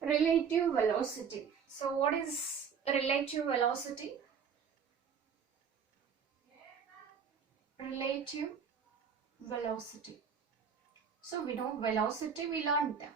Relative velocity. So what is relative velocity? Relative velocity. So we know velocity, we learned them.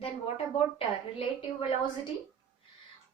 Then what about relative velocity?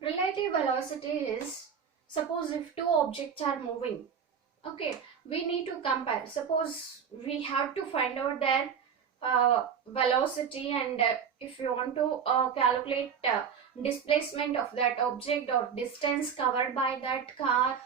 Relative velocity is, suppose if two objects are moving, okay, we need to compare. Suppose we have to find out their velocity, and if you want to calculate displacement of that object or distance covered by that car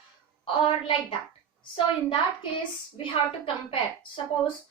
or like that. So in that case we have to compare. Suppose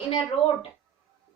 in a road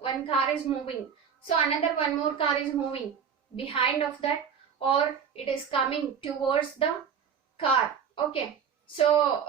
one car is moving, so another one more car is moving behind of that, or it is coming towards the car. Okay, so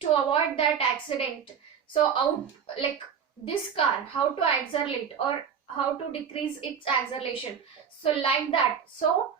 to avoid that accident, so out, like this car, how to accelerate or how to decrease its acceleration, so like that. So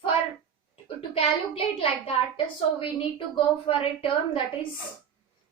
for to calculate like that, so we need to go for a term that is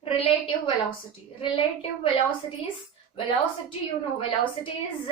relative velocity. Relative velocity is velocity, you know, velocity is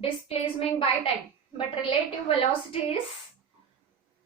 displacement by time, but relative velocity is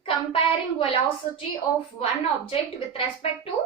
comparing velocity of one object with respect to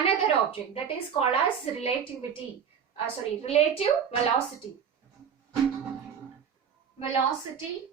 another object. That is called as relativity. Relative velocity. Velocity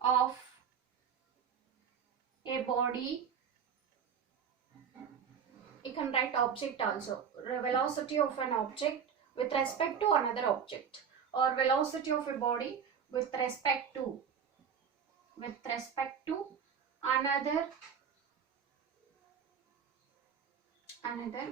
of a body. You can write object also. Velocity of an object with respect to another object, or velocity of a body with respect to another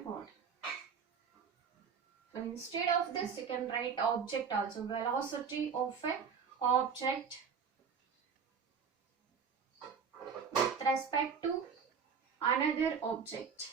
body. So instead of this you can write object also. Velocity of a object with respect to another object.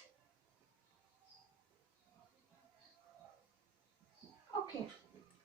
Okay,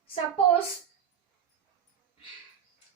suppose,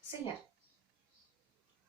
see here,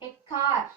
a car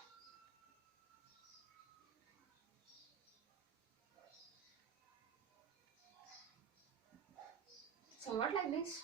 somewhat like this,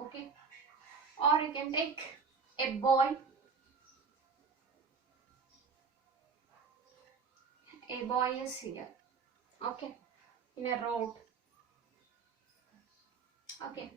okay, or you can take a boy, is here, okay, in a road, okay,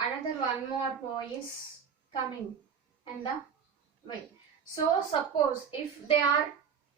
another one more boy is coming in the way. So suppose if they are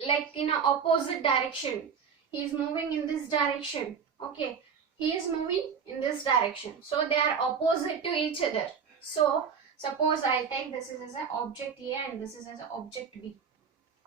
like in a opposite direction, he is moving in this direction, okay, he is moving in this direction, so they are opposite to each other. So suppose I'll take this is as an object A and this is as an object B.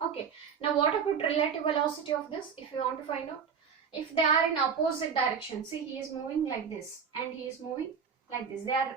Okay, now what about relative velocity of this? If you want to find out, if they are in opposite direction, see, he is moving like this and he is moving like this, they are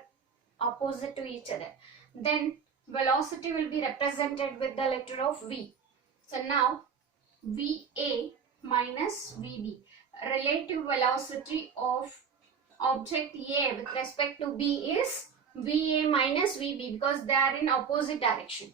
opposite to each other, then velocity will be represented with the letter of V. So now VA minus VB, relative velocity of object A with respect to B is VA minus VB, because they are in opposite direction.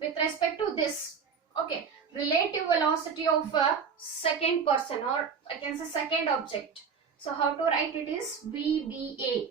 With respect to this, okay, relative velocity of a second person, or I can say second object, so how to write it is VBA.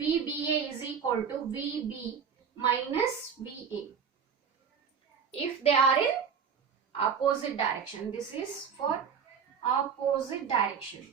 VBA is equal to VB minus VA if they are in opposite direction. This is for opposite direction.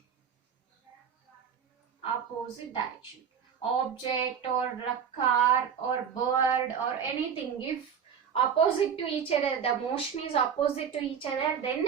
Opposite direction. Object or a car or bird or anything, if opposite to each other, the motion is opposite to each other, then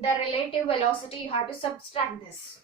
the relative velocity you have to subtract this,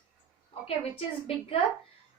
okay, which is bigger,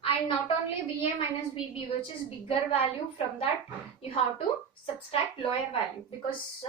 and not only VA minus VB, which is bigger value, from that you have to subtract lower value, because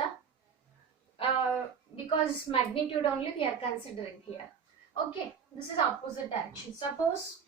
magnitude only we are considering here. Okay, this is opposite direction. Suppose,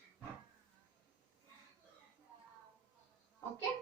okay,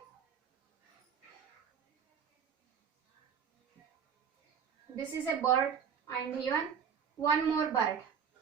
this is a bird and even one more bird,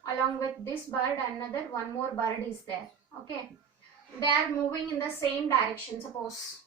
along with this bird another one more bird is there, okay, they are moving in the same direction. Suppose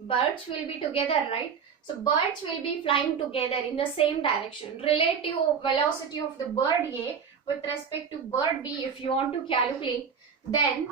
birds will be together, right? So birds will be flying together in the same direction. Relative velocity of the bird A with respect to bird B, if you want to calculate, then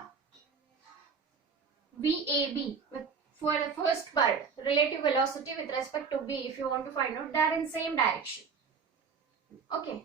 VAB for the first bird, relative velocity with respect to B, if you want to find out, they are in same direction. Okay.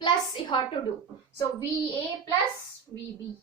Plus you have to do. So VA plus VB.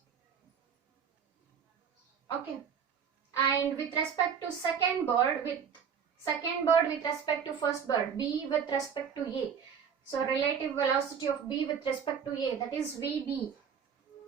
Okay. And with respect to second bird with respect to first bird, B with respect to A. So relative velocity of B with respect to A, that is VB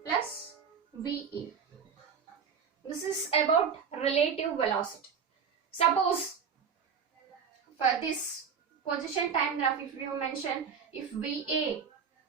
plus VA. This is about relative velocity. Suppose for this position time graph, if you mention, if VA,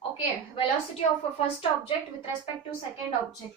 okay, velocity of a first object with respect to second object,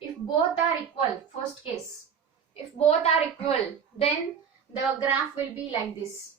if both are equal, first case, if both are equal, then the graph will be like this.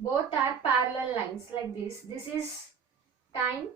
Both are parallel lines like this. This is time,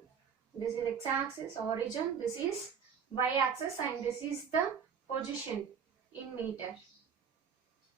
this is x-axis, origin, this is y-axis, and this is the position in meter.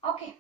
Okay.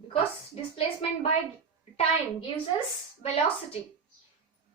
Because displacement by time gives us velocity.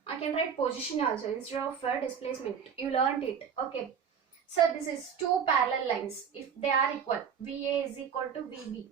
I can write position also instead of displacement. You learned it. Okay. So this is two parallel lines. If they are equal, VA is equal to VB.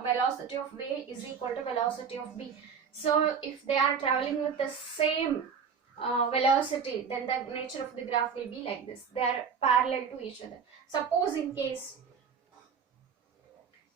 Velocity of VA is equal to velocity of B. So if they are traveling with the same velocity, then the nature of the graph will be like this. They are parallel to each other. Suppose in case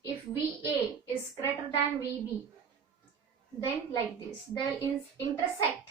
if VA is greater than VB, then like this, they will intersect.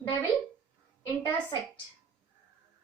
They will intersect.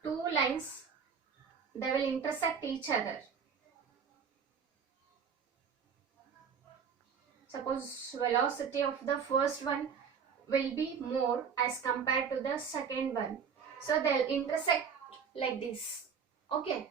Two lines, they will intersect each other. Suppose velocity of the first one will be more as compared to the second one. So they will intersect like this. Okay.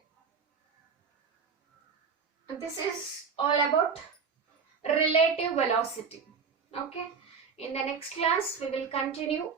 And this is all about relative velocity. Okay. In the next class, we will continue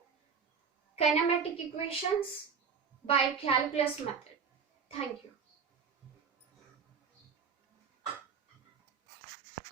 kinematic equations by calculus method. Thank you.